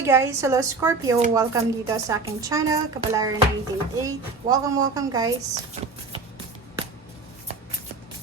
Hi guys! Hello Scorpio! Welcome dito sa aking channel, Kapalaran 888. Welcome guys!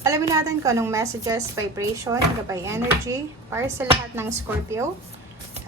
Alamin natin kung anong messages, vibration, gabay energy para sa lahat ng Scorpio.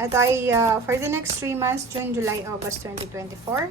Ito ay for the next 3 months, June, July, August 2024.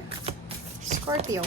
Scorpio.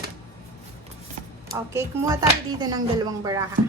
Okay, kumuha tayo dito ng dalawang baraha.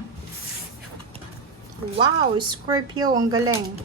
Wow! Scorpio, ang galing!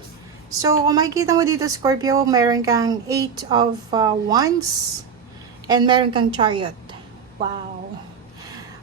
So, kung makikita mo dito, Scorpio, meron kang 8 of Wands and meron kang Chariot. Wow.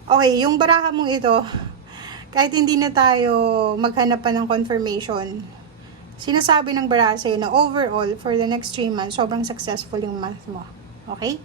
Okay, yung baraha mong ito, kahit hindi na tayo maghanap pa ng confirmation, sinasabi ng baraha sa'yo na overall, for the next 3 months, sobrang successful yung month mo. Okay?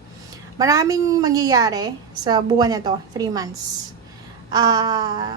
Maraming mangyayari sa buwan na to, 3 months.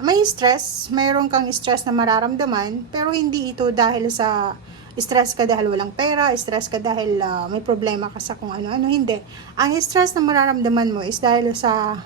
May stress, mayroon kang stress na mararamdaman, pero hindi ito dahil sa stress ka dahil walang pera, stress ka dahil may problema ka sa kung ano-ano, hindi. Ang stress na mararamdaman mo is dahil sa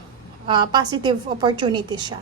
positive opportunities siya.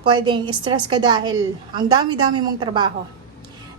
Pwedeng stress ka dahil ang dami-dami mong trabaho.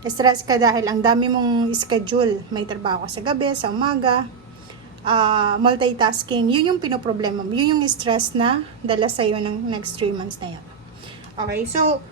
Stress ka dahil ang dami mong schedule. May trabaho ka sa gabi, sa umaga, multitasking. Yun yung pinoproblema mo. Yun yung stress na dala sa'yo ng next 3 months na yan. Okay, so,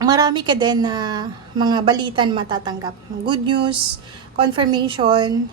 marami ka din na mga balitan matatanggap. Good news, confirmation,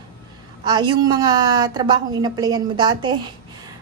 yung mga trabahong in-applyan mo dati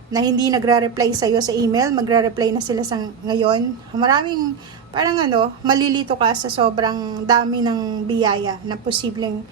na hindi nagre-reply sa'yo sa email, magre-reply na sila sa ngayon. Maraming, parang malilito ka sa sobrang dami ng biyaya na posibleng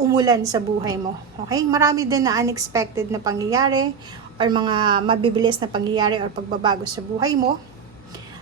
umulan sa buhay mo. Okay? Marami din na unexpected na pangyayari or mga mabibilis na pangyayari or pagbabago sa buhay mo.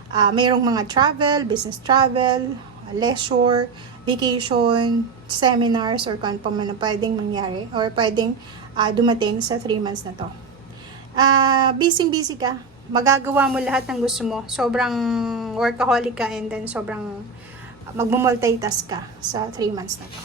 Mayroong mga travel, business travel, leisure, vacation, seminars, or kung pa man na pwedeng mangyari or pwedeng dumating sa 3 months na to. Busy ka. Magagawa mo lahat ng gusto mo. Sobrang workaholic ka and then sobrang magmumultitask ka sa 3 months na to.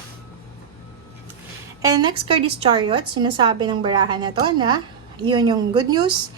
And next card is Chariot. Sinasabi ng baraha na to na yun yung good news.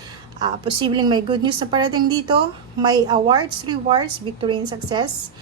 Posibleng may good news na parating dito. May awards, rewards, victory and success.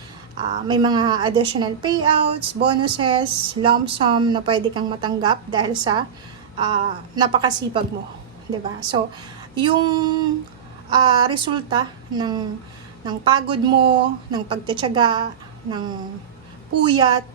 May mga additional payouts, bonuses, lump sum na pwede kang matanggap dahil sa napakasipag mo. 'Di ba? So, yung resulta ng pagod mo, ng pagtitiyaga, ng puyat,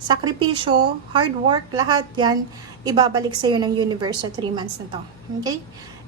sakripisyo, hard work, lahat yan ibabalik sa iyo ng universe sa 3 months na to. Okay?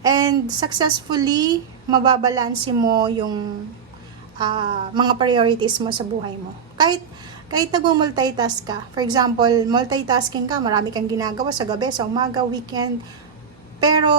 And successfully mababalanse mo yung mga priorities mo sa buhay mo. Kahit nagmo-multitask ka. For example, multitasking ka, marami kang ginagawa sa gabi, sa umaga, weekend. Pero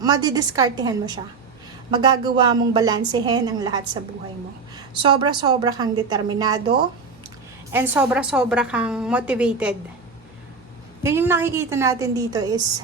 madidiskartehan mo siya. Magagawa mong balansehin ang lahat sa buhay mo. Sobra-sobra kang determinado and sobra-sobra kang motivated. Yun yung nakikita natin dito is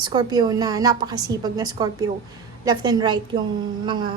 Scorpio na napakasipag na Scorpio. Left and right yung mga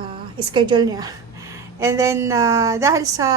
schedule niya. And then, dahil sa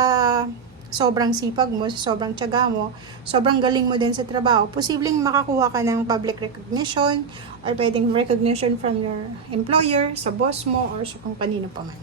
sobrang sipag mo, sobrang tiyaga mo, sobrang galing mo din sa trabaho, posibleng makakuha ka ng public recognition or pwedeng recognition from your employer, sa boss mo, or sa kung kanino pa man.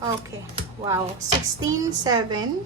Okay, wow, 16-7,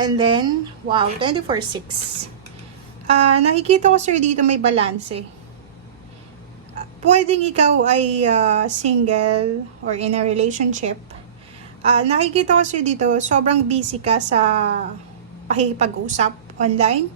and then, wow, 24-6. Nakikita ko sir dito may balanse. Pwedeng ikaw ay single or in a relationship. Nakikita ko sir dito, sobrang busy ka sa pakikipag-usap online,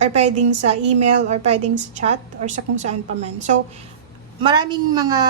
or pwedeng sa email, or pwedeng sa chat, or sa kung saan pa man. So, maraming mga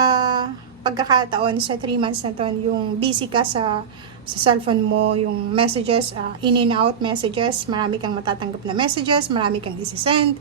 pagkakataon sa 3 months na to, yung busy ka sa cellphone mo, yung messages, in and out messages, marami kang matatanggap na messages, marami kang isi-send,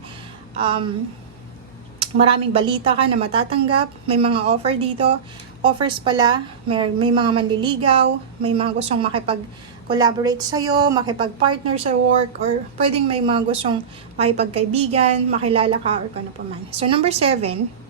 maraming balita ka na matatanggap, may mga offer dito, offers pala, may mga manliligaw, may mga gustong makipag-collaborate sa'yo, makipag-partner sa work, or pwedeng may mga gustong makipagkaibigan, makilala ka, or kano pa man. So, number 7,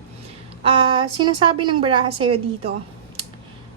sinasabi ng baraha sa'yo dito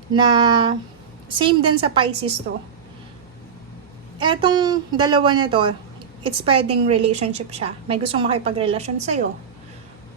na same din sa Pisces to. Etong dalawa na to, it's pwedeng relationship siya. May gustong makipagrelasyon sa'yo.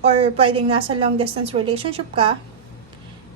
or pwedeng nasa long distance relationship ka,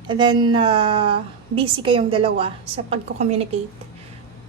and then busy kayong dalawa sa pagko-communicate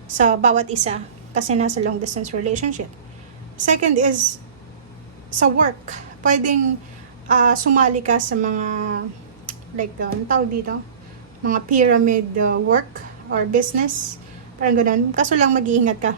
sa bawat isa kasi nasa long distance relationship. Second is sa work. Pwedeng sumali ka sa mga like ano tawag dito? Mga pyramid work or business. Parang ganun. Kaso lang mag-iingat ka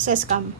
sa scam.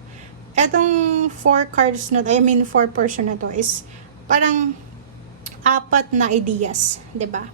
Etong 4 cards na, 4 person na to is parang 4 na ideas, 'di ba?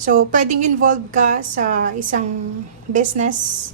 So, pwedeng involved ka sa isang business,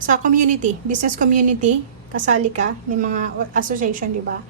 sa community, business community, kasali ka, may mga association, 'di ba?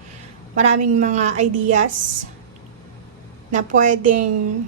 Maraming mga ideas na pwedeng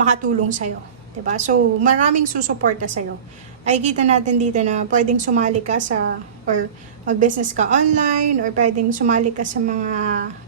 makatulong sa'yo, 'di ba? So, maraming susuporta sa'yo. Nakikita natin dito na pwedeng sumali ka sa, or mag-business ka online, or pwedeng sumali ka sa mga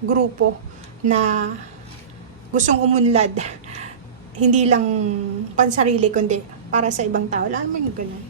grupo na gustong umunlad. Hindi lang pansarili, kundi para sa ibang tao. Alam mo yung ganun.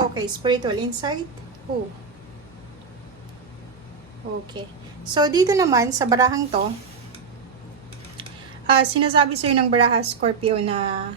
Okay, spiritual insight. Oh. Okay. So, dito naman, sa barahang to, sinasabi sa'yo ng baraha Scorpio na,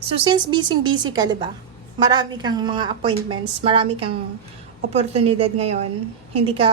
so since busy ka, diba? Marami kang mga appointments, marami kang oportunidad ngayon, hindi ka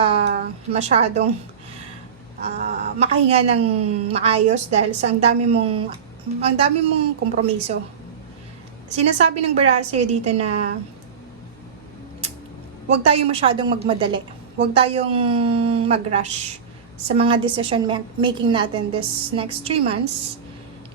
masyadong makahinga ng maayos dahil sa ang dami mong kompromiso. Sinasabi ng baraha sa'yo dito na huwag tayong masyadong magmadali. Huwag tayong mag-rush sa mga decision making natin this next 3 months.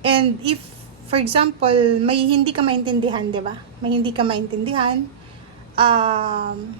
And if, for example, may hindi ka maintindihan, di ba? May hindi ka maintindihan,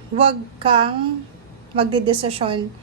huwag kang magdedesisyon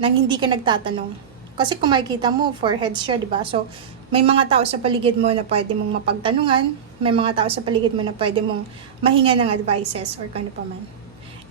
nang hindi ka nagtatanong. Kasi kung makikita mo, forehead siya, di ba? So, may mga tao sa paligid mo na pwede mong mapagtanungan, may mga tao sa paligid mo na pwede mong mahinga ng advices or kung ano pa man.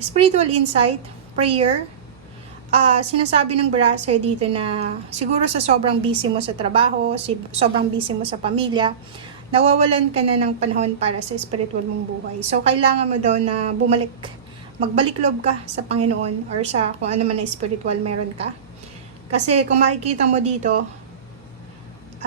Spiritual insight, prayer, sinasabi ng baraha sa'yo dito na siguro sa sobrang busy mo sa trabaho, sobrang busy mo sa pamilya, nawawalan ka na ng panahon para sa spiritual mong buhay. So, kailangan mo daw na magbalik loob ka sa Panginoon or sa kung ano man na spiritual meron ka. Kasi kung makikita mo dito,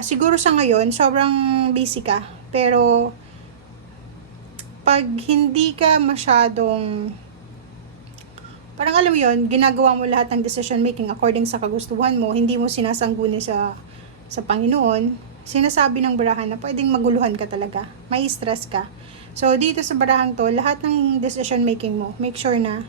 siguro sa ngayon, sobrang busy ka, pero pag hindi ka masyadong parang alam mo yun, ginagawa mo lahat ng decision making according sa kagustuhan mo, hindi mo sinasangguni sa Panginoon, sinasabi ng barahan na pwedeng maguluhan ka talaga, may stress ka. So, dito sa barahang to, lahat ng decision making mo, make sure na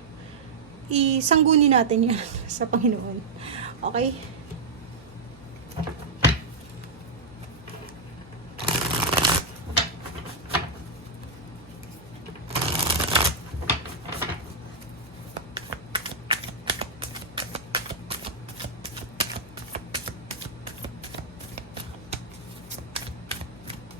isangguni natin yan sa Panginoon. Okay?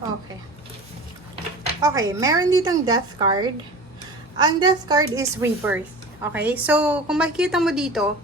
Okay. Okay, meron ditong death card. Ang death card is rebirth. Okay? So, kung makikita mo dito,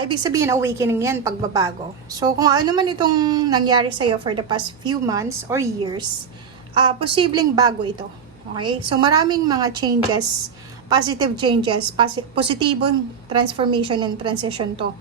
ibig sabihin awakening yan, pagbabago. So, kung ano man itong nangyari sa'yo for the past few months or years, posibleng bago ito. Okay? So, maraming mga changes, positive changes, positibong transformation and transition to.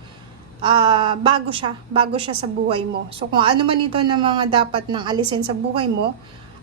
Bago siya sa buhay mo. So, kung ano man ito na mga dapat nang alisin sa buhay mo,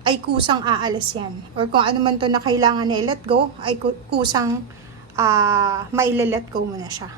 ay kusang aalis yan. Or kung ano man to na kailangan na i-let go, ay kusang maile-let go mo na siya.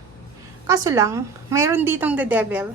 Kaso lang, mayroon ditong the devil.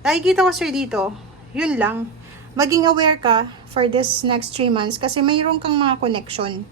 Nakikita ko sir dito, yun lang, maging aware ka for this next 3 months kasi mayroon kang mga connection.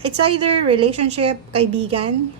It's either relationship, kaibigan,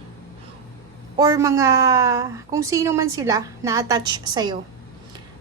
or mga kung sino man sila na attach sa'yo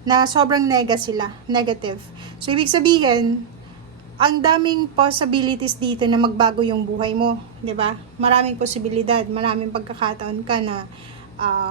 na sobrang negative. So, ibig sabihin, ang daming possibilities dito na magbago yung buhay mo, 'di ba? Maraming posibilidad, maraming pagkakataon ka na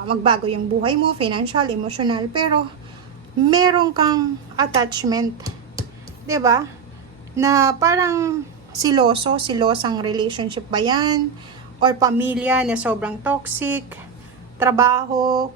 magbago yung buhay mo, financial, emotional, pero meron kang attachment, 'di ba? Na parang silosang relationship ba yan? Or pamilya na sobrang toxic, katrabaho,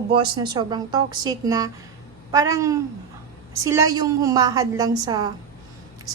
boss na sobrang toxic, na parang sila yung humahad lang sa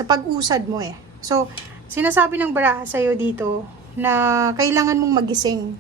pag-usad mo eh. So, sinasabi ng baraha sa'yo dito na kailangan mong magising.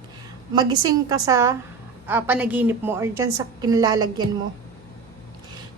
Magising ka sa panaginip mo or dyan sa kinalalagyan mo.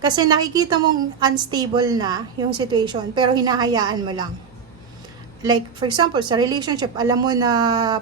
Kasi nakikita mong unstable na yung situation, pero hinahayaan mo lang. Like, for example, sa relationship, alam mo na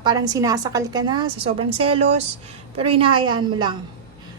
parang sinasakal ka na sa sobrang selos, pero hinahayaan mo lang.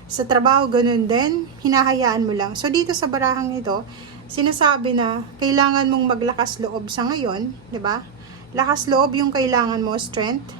Sa trabaho, ganun din, hinahayaan mo lang. So, dito sa barahang ito, sinasabi na kailangan mong maglakas loob sa ngayon, di ba? Lakas loob yung kailangan mo, strength,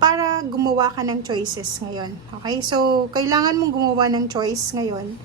para gumawa ka ng choices ngayon. Okay? So, kailangan mong gumawa ng choice ngayon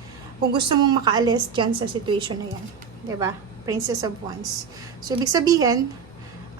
kung gusto mong makaalis dyan sa situation na yan. Di ba? Princess of Wands. So, ibig sabihin,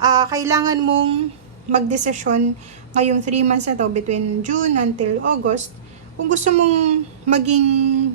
kailangan mong magdesisyon ngayong 3 months na to, between June until August, kung gusto mong maging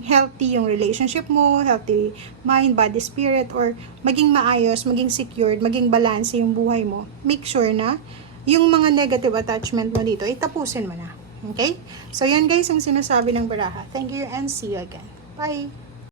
healthy yung relationship mo, healthy mind, body, spirit, or maging maayos, maging secured, maging balance yung buhay mo, make sure na yung mga negative attachment mo dito, tapusin mo na. Okay? So, yan guys ang sinasabi ng baraha. Thank you and see you again. Bye!